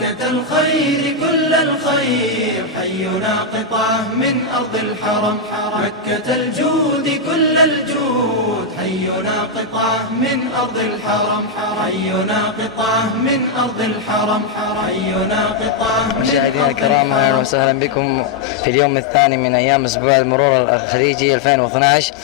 مكة الخير كل الخير، حينا قطعة من أرض الحرم. مكة الجود كل الجود، حينا قطعة من أرض الحرم. حينا قطعة من أرض الحرم. حينا قطعة. مشاهدينا الكرام، اهلا وسهلا بكم في اليوم الثاني من ايام اسبوع المرور الخليجي 2012.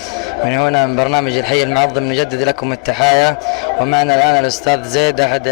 من هنا من برنامج الحي المعظم نجدد لكم التحايا، ومعنا الان الاستاذ زيد احد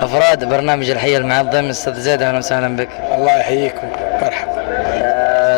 افراد برنامج الحي المعظم. استاذ زيد اهلا وسهلا بك. الله يحييكم، مرحبا.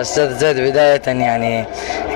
استاذ زيد، بداية يعني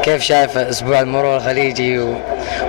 كيف شايف اسبوع المرور الخليجي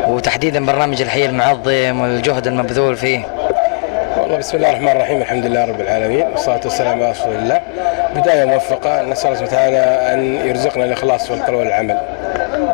وتحديدا برنامج الحي المعظم والجهد المبذول فيه؟ والله بسم الله الرحمن الرحيم، الحمد لله رب العالمين، والصلاة والسلام على رسول الله. بداية موفقة، نسأل الله سبحانه وتعالى أن يرزقنا الإخلاص والقول والعمل.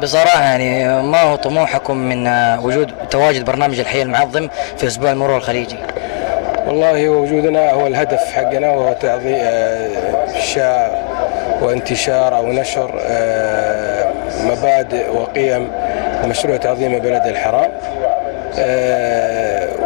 بصراحة يعني ما هو طموحكم من وجود تواجد برنامج الحي المعظم في اسبوع المرور الخليجي؟ والله وجودنا هو الهدف حقنا، وهو تعظيم إفشاء وانتشار أو نشر مبادئ وقيم مشروع تعظيم بلد الحرام،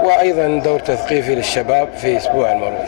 وأيضا دور تثقيفي للشباب في أسبوع المرور.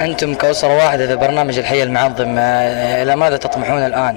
أنتم كأسرة واحدة في برنامج الحي المعظم، إلى ماذا تطمحون الآن؟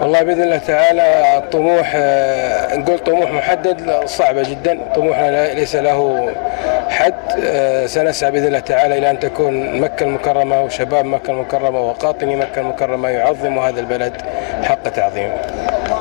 والله بإذن الله تعالى الطموح، نقول طموح محدد صعبة جدا، طموحنا ليس له حد. سنسعى بإذن الله تعالى إلى أن تكون مكة المكرمة وشباب مكة المكرمة وقاطني مكة المكرمة يعظموا هذا البلد حق تعظيمه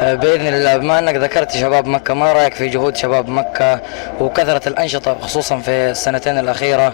بإذن الله. بما أنك ذكرت شباب مكة، ما رأيك في جهود شباب مكة وكثرة الأنشطة خصوصا في السنتين الأخيرة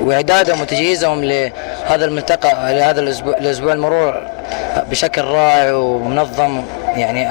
وإعدادهم وتجهيزهم لهذا الملتقى، لهذا الأسبوع المرور بشكل رائع ومنظم؟ يعني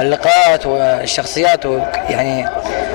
اللقاءات والشخصيات، يعني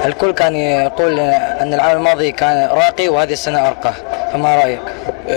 الكل كان يقول أن العام الماضي كان راقي وهذه السنة أرقى، فما رأيك؟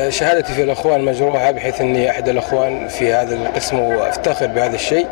شهادتي في الأخوان مجروحة، بحيث أني أحد الأخوان في هذا القسم وأفتخر بهذا الشيء.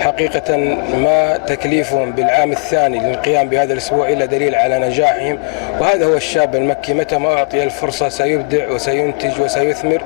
حقيقة ما تكليفهم بالعام الثاني للقيام بهذا الأسبوع إلا دليل على نجاحهم، وهذا هو الشاب المكي، متى ما أعطي الفرصة سيبدع وسينتج وسيثمر،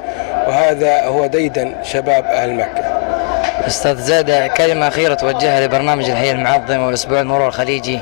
وهذا هو ديدن شباب أهل مكة. أستاذ زيد، كلمة أخيرة توجهها لبرنامج الحي المعظم وأسبوع المرور الخليجي.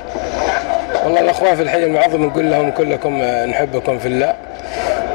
والله الأخوان في الحي المعظم نقول لهم كلكم نحبكم في الله،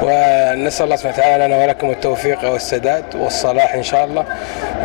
ونسأل الله سبحانه وتعالى لنا ولكم التوفيق والسداد والصلاح إن شاء الله،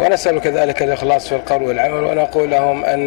ونسأل كذلك الإخلاص في القول والعمل، ونقول لهم أن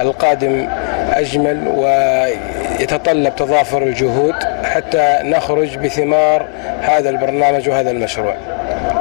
القادم أجمل ويتطلب تضافر الجهود حتى نخرج بثمار هذا البرنامج وهذا المشروع.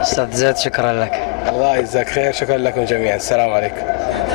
أستاذ زيد، شكرا لك. الله يجزاك خير، شكرا لكم جميعا، السلام عليكم.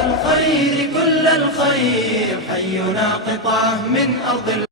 الخير كل الخير، حينا قطعة من أرض